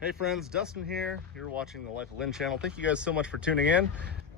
Hey friends, Dustin here. You're watching the Life of Lynn channel. Thank you guys so much for tuning in.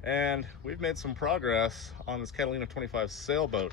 And we've made some progress on this Catalina 25 sailboat.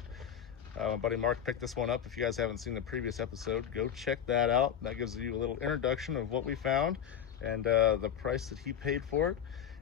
My buddy Mark picked this one up. If you guys haven't seen the previous episode, go check that out. That gives you a little introduction of what we found and the price that he paid for it.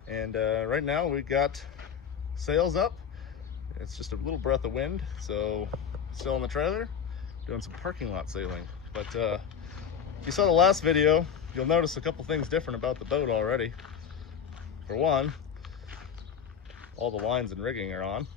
And right now we got sails up. It's just a little breath of wind, so still in the trailer, doing some parking lot sailing. But if you saw the last video, you'll notice a couple things different about the boat already. For one, all the lines and rigging are on,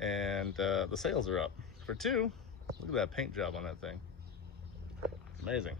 and the sails are up. For two, look at that paint job on that thing. It's amazing.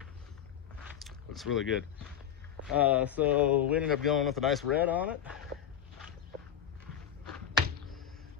Looks really good. So we ended up going with a nice red on it.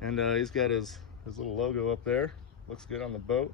And he's got his little logo up there. Looks good on the boat.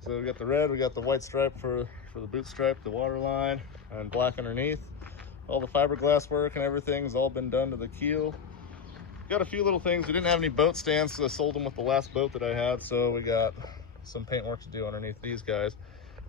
So we got the red, we got the white stripe for the boot stripe, the water line, and black underneath. All the fiberglass work and everything's all been done to the keel. Got a few little things. We didn't have any boat stands, so I sold them with the last boat that I had. So we got some paint work to do underneath these guys.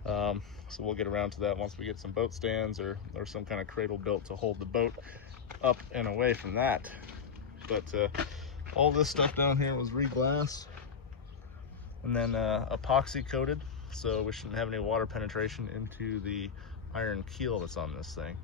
So we'll get around to that once we get some boat stands or some kind of cradle built to hold the boat up and away from that. But all this stuff down here was re-glass and then epoxy coated, so we shouldn't have any water penetration into the iron keel that's on this thing.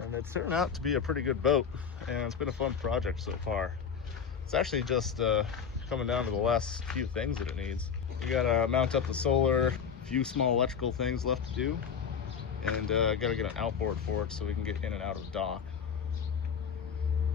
And it turned out to be a pretty good boat, and it's been a fun project so far. It's actually just coming down to the last few things that it needs. We gotta mount up the solar, a few small electrical things left to do, and gotta get an outboard for it so we can get in and out of dock.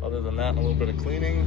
Other than that, a little bit of cleaning.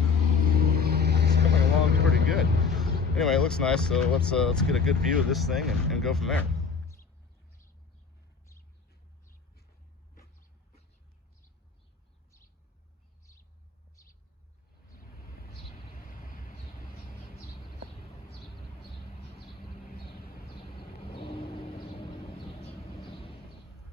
It's coming along pretty good. Anyway, it looks nice, so let's get a good view of this thing and go from there.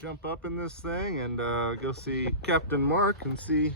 Jump up in this thing and go see Captain Mark and see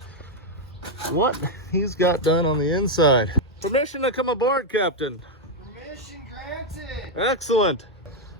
what he's got done on the inside. Permission to come aboard, Captain. Permission granted. Excellent.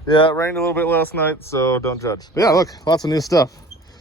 Yeah, it rained a little bit last night, so don't judge. But yeah, look, lots of new stuff.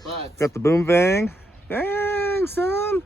But Got the boom vang. Dang, son.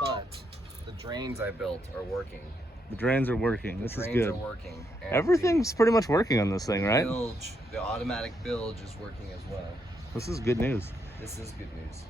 But the drains I built are working. The drains are working. This is Drains good. are working. And Everything's pretty much working on this thing, right? the automatic bilge is working as well. This is good news. This is good news.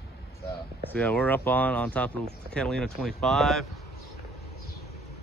So yeah, we're up on top of Catalina 25.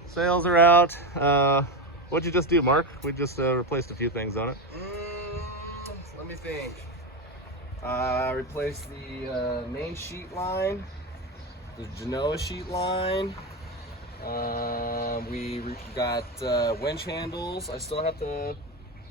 Sails are out. What'd you just do, Mark? We just replaced a few things on it. Let me think. Replaced the main sheet line, the Genoa sheet line. We got winch handles. I still have to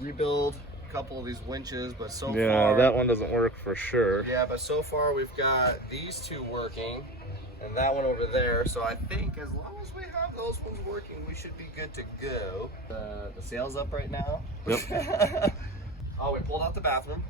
rebuild a couple of these winches, but so far... Yeah, that one doesn't work for sure. Yeah, but so far we've got these two working and that one over there. So I think as long as we have those ones working, we should be good to go. The sail's up right now. Yep. Oh, we pulled out the bathroom,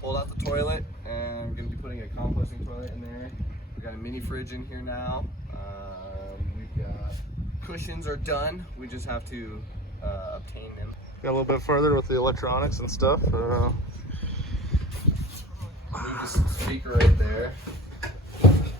pulled out the toilet, and we're gonna be putting a composting toilet in there. We got a mini fridge in here now. We've got cushions are done. We just have to obtain them. Got a little bit further with the electronics and stuff. Move the speaker right there.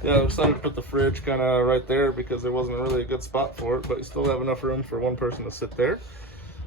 Yeah, I decided to put the fridge kind of right there because there wasn't really a good spot for it, but you still have enough room for one person to sit there.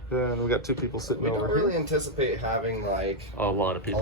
And we got two people sitting over here. We don't really anticipate having like a lot of people.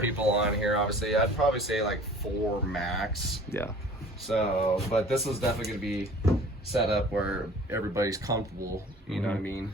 People on here. Obviously, I'd probably say like 4 max. Yeah. So, but this is definitely going to be set up where everybody's comfortable. You know what I mean?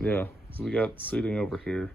Yeah. So we got seating over here.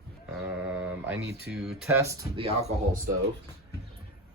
I need to test the alcohol stove.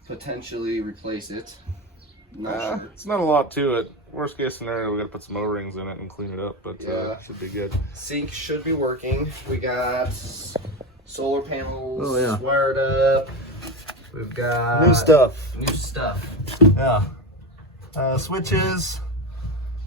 Potentially replace it. It's not a lot to it. Worst case scenario, we got to put some O-rings in it and clean it up, but should be good. Sink should be working. We got solar panels wired up. We've got new stuff. New stuff. Yeah. Switches,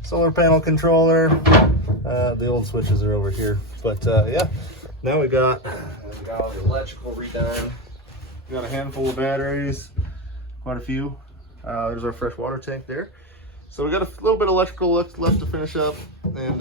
solar panel controller. The old switches are over here, but yeah. Now we got all the electrical redone. We got a handful of batteries, quite a few. There's our fresh water tank there. So we got a little bit of electrical left to finish up, and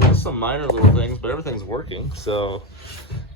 just some minor little things, but everything's working. So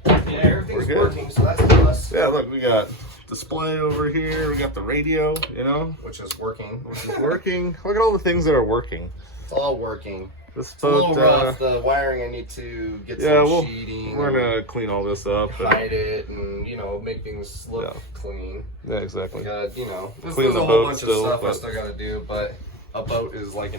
yeah, everything's working. So that's a plus. Yeah, look, we got display over here. We got the radio, you know, which is working. Look at all the things that are working. It's all working. This it's a little rough. The wiring, I need to get some sheeting. We're gonna clean all this up, hide it, and you know, make things look clean. Yeah, exactly. We got, you know, there's Clean a the whole boat bunch still, of stuff I still gotta do, but a boat is like a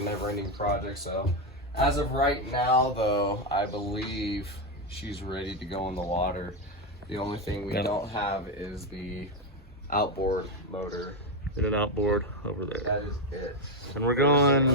never-ending project. So, as of right now, though, I believe she's ready to go in the water. The only thing we don't have is the outboard motor. And an outboard over there. That is it. And we're going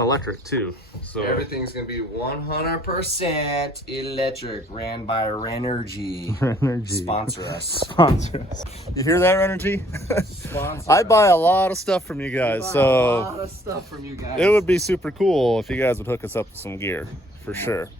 electric too. So everything's gonna be 100% electric, ran by Renergy. Renergy. Sponsor us. Sponsor us. You hear that, Renergy? Sponsor I buy a lot of stuff from you guys, so a lot of stuff from you guys. It would be super cool if you guys would hook us up with some gear, for sure.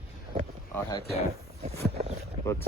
Oh heck yeah. But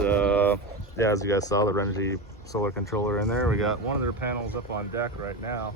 yeah, as you guys saw, the Renergy solar controller in there. We got one of their panels up on deck right now,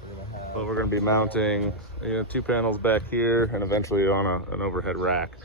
but we're going to be mounting 2 panels back here and eventually on an overhead rack.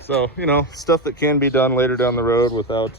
So, you know, stuff that can be done later down the road without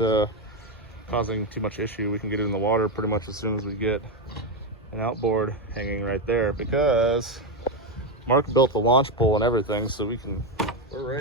causing too much issue. We can get it in the water pretty much as soon as we get an outboard hanging right there, because Mark built the launch pole and everything so we can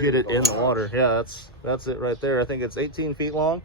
get it in the water. Yeah, that's it right there. I think it's 18 feet long,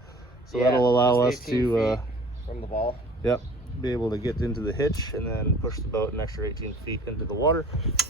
so that'll allow us to from the ball. Yep, be able to get into the hitch and then push the boat an extra 18 feet into the water,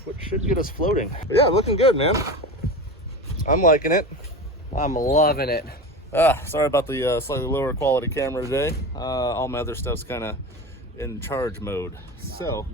which should get us floating. But yeah, looking good, man. I'm liking it. I'm loving it. Sorry about the slightly lower quality camera today. All my other stuff's kind of in charge mode. So,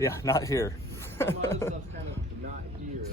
yeah, not here. My other stuff's kind of not here.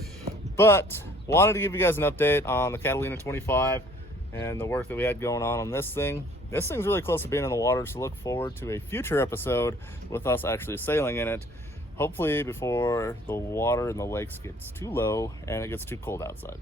But wanted to give you guys an update on the Catalina 25 and the work that we had going on this thing. This thing's really close to being in the water, so look forward to a future episode with us actually sailing in it. Hopefully before the water in the lakes gets too low and it gets too cold outside.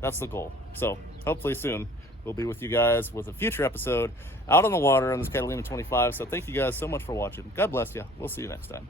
That's the goal. So hopefully soon we'll be with you guys with a future episode out on the water on this Catalina 25. So thank you guys so much for watching. God bless you. We'll see you next time.